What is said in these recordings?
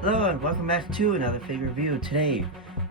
Hello and welcome back to another figure review. Today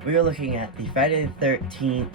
we are looking at the Friday the 13th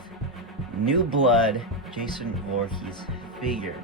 New Blood Jason Voorhees figure.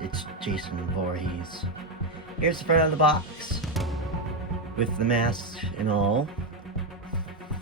It's Jason Voorhees. Here's the front of the box with the mask and all.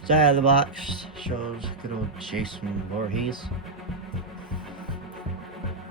Side of the box shows good old Jason Voorhees.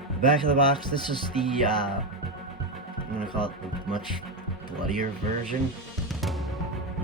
The back of the box, this is the I'm gonna call it the much bloodier version,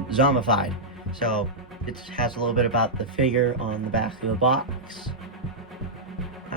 zombified. So it has a little bit about the figure on the back of the box.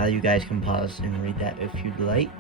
You guys can pause and read that if you'd like.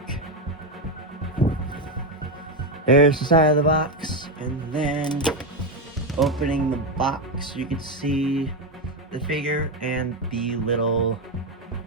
There's the side of the box, and then opening the box you can see the figure and the little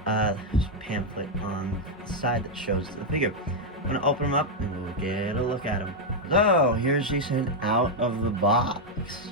pamphlet on the side that shows the figure. I'm gonna open them up and we'll get a look at them. So here's Jason out of the box.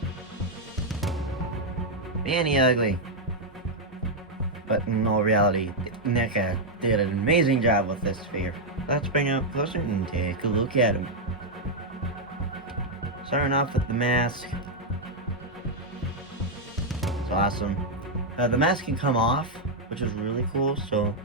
Man, he ugly. But in all reality, NECA did an amazing job with this figure. Let's bring him up closer and take a look at him. Starting off with the mask. It's awesome. The mask can come off, which is really cool. So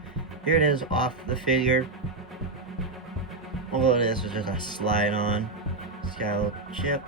here it is off the figure. All it is just a slide on. It's got a little chip.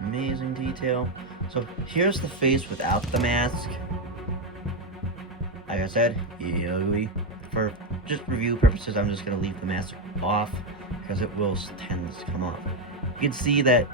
Amazing detail. So here's the face without the mask. Like I said, ugly. For just review purposes, I'm just gonna leave the mask off because it will tend to come off. You can see that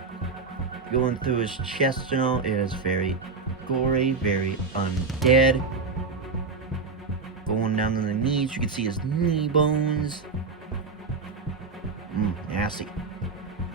going through his chest and all, it is very gory, very undead. Going down to the knees, you can see his knee bones. Nasty.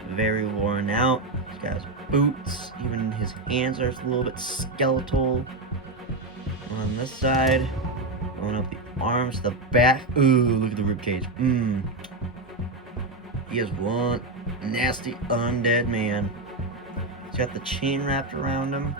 Very worn out. He's got his boots. Even his hands are a little bit skeletal. On this side, going up the arms, the back. Ooh, look at the ribcage. He is one nasty undead man. He's got the chain wrapped around him.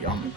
Yum.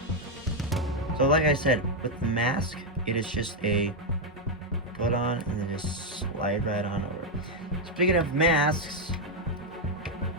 So like I said, with the mask, it is just a put on and then just slide right on over. Speaking of masks,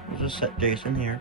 we'll just set Jason here.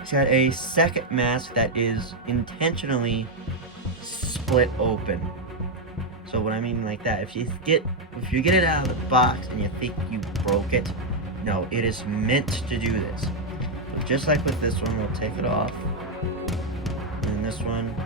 He's got a second mask that is intentionally split open. So what I mean like that, if you get it out of the box and you think you broke it, no, it is meant to do this. So just like with this one, we'll take it off. And this one,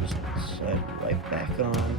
just slide right back on.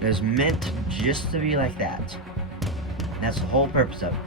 It is meant just to be like that. And that's the whole purpose of it.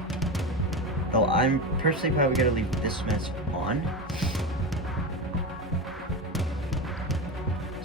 Though I'm personally probably going to leave this mask on.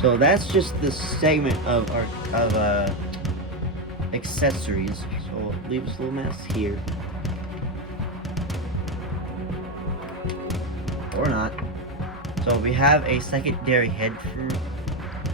So that's just the segment of our accessories. So we'll leave this little mask here. Or not. So we have a secondary head for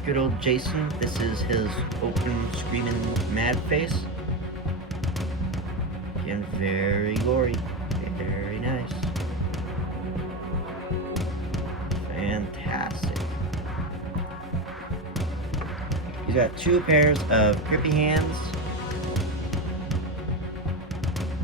good old Jason. This is his open, screaming, mad face. Again, very gory. Very nice. Fantastic. He's got two pairs of grippy hands.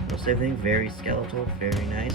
The same thing, very skeletal, very nice.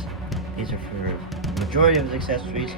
These are for the majority of his accessories.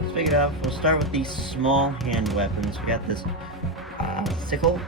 Let's pick it up. We'll start with these small hand weapons. We got this sickle.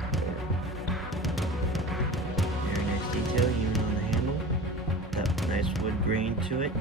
Very nice detail even on the handle. Got nice wood grain to it.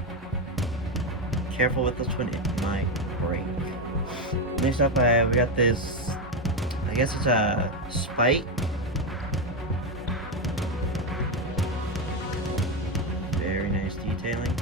Careful with this one, it might break. Next up, we got this, I guess it's a spike. Very nice detailing.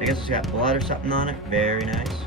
I guess it's got blood or something on it. Very nice.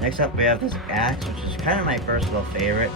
Next up, we have this axe, which is kind of my personal favorite.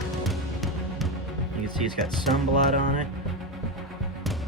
You can see it's got some blood on it.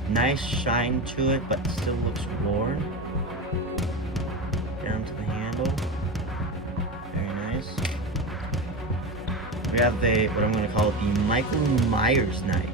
Nice shine to it, but still looks worn. Down to the handle. Very nice. We have what I'm going to call it the Michael Myers knife.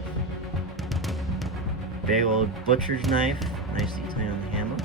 Big old butcher's knife. Nice detail on the handle.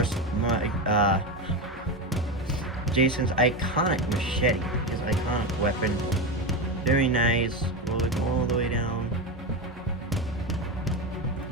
course, my Jason's iconic machete, his iconic weapon. Very nice, rolling all the way down.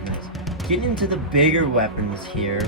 Nice. Getting into the bigger weapons here.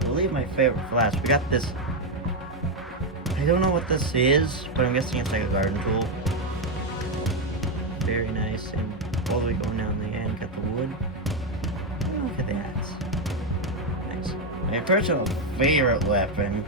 I believe my favorite for last. We got this. I don't know what this is, but I'm guessing it's like a garden tool. Very nice, and all the way going down the end, got the wood. Look at that. Nice. My personal favorite weapon,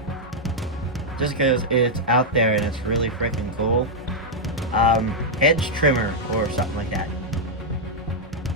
just because it's out there and it's really freaking cool. Edge trimmer or something like that.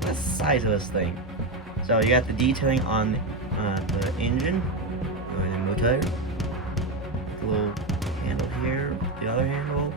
That's the size of this thing. So you got the detailing on the engine, and then motor. The little handle here, the other handle,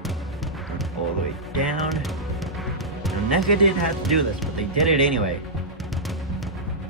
all the way down. Now, NECA didn't have to do this, but they did it anyway.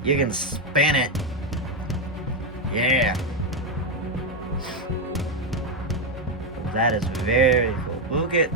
You can spin it. Yeah. That is very cool. We'll get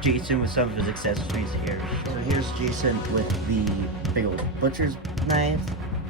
Jason with some of his accessories here. So here's Jason with the big old butcher's knife.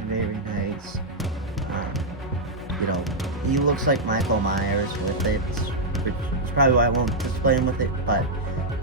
Very nice. You know, he looks like Michael Myers with it, which is probably why I won't display him with it, but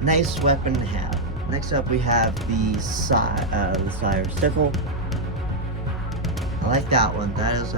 nice weapon to have. Next up we have the Sire sickle. I like that one. That is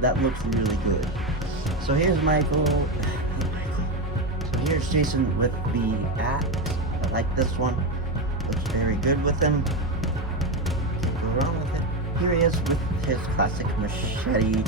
that looks really good. So here's Michael. So here's Jason with the axe. I like this one. Looks very good with him. Can't go wrong with it. Here he is with his classic machete.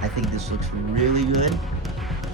I think this looks really good.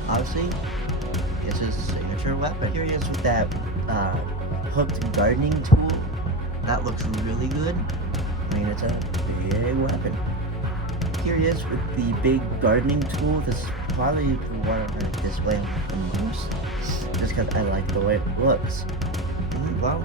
Obviously, it's his signature weapon. Here he is with that hooked gardening tool. That looks really good. I mean, it's a big weapon. Here he is with the big gardening tool. This is probably what I'm going to display the most, just because I like the way it looks. Well,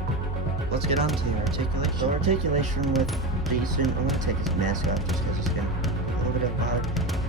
let's get on to the articulation. So articulation with Jason, I'm going to take his mask off just because it's going to be a little bit of bother.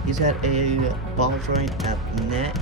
He's got a ball joint at the neck.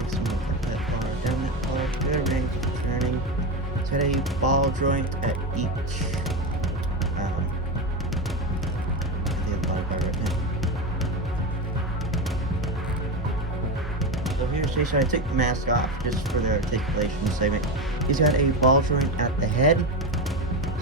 Makes him look at that bar, down that bar, good range of turning. He's got a ball joint at each So here's Jason. I took the mask off just for the articulation segment. He's got a ball joint at the head,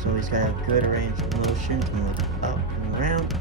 so he's got a good range of motion to move up and around.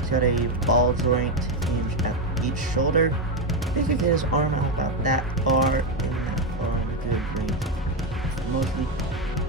He's got a ball joint hinge at each shoulder. I think he could get his arm out about that far and that far on a good range of motion.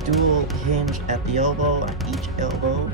Dual hinge at the elbow, at each elbow.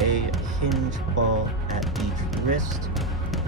A hinge ball at each wrist.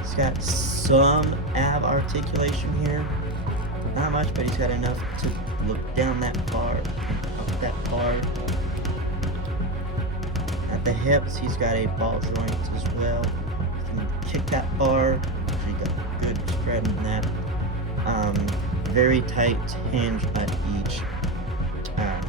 He's got some ab articulation here. Not much, but he's got enough to look down that far and up that far. At the hips, he's got a ball joint as well. He can kick that bar. Actually got good spread in that. Very tight hinge at each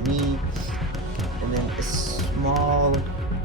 knee. And then a small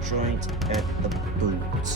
joint at the boot.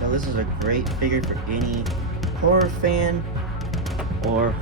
So this is a great figure for any horror fan or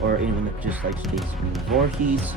or anyone that just likes Jason Voorhees.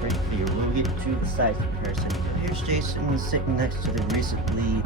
Great figure. We'll get to the size comparison. So here's Jason sitting next to the recently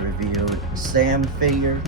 reviewed Sam figure.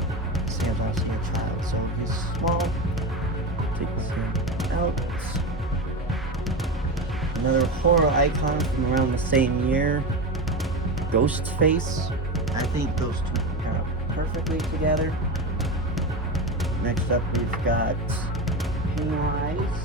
Sam's obviously a child, so he's small. Take this hand out. Another horror icon from around the same year, Ghostface. I think those two pair up perfectly together. Next up, we've got Pennywise.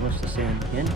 What's the sand again?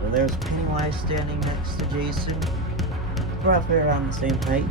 So there's Pennywise standing next to Jason, roughly around the same height.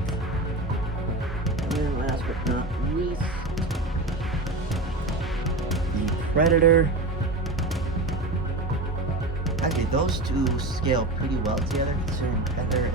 And then last but not least, the Predator. Actually, those two scale pretty well together, considering Predator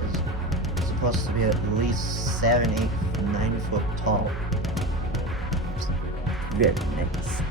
is supposed to be at least 7, 8, 9 foot tall. Very nice.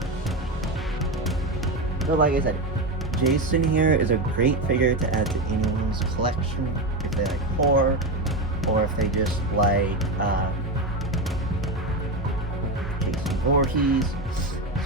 So like I said, Jason here is a great figure to add to anyone's collection if they like horror, or if they just like Jason Voorhees.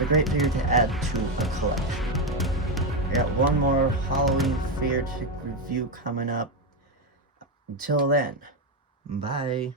It's a great figure to add to a collection. I got one more Halloween figure review coming up. Until then, bye.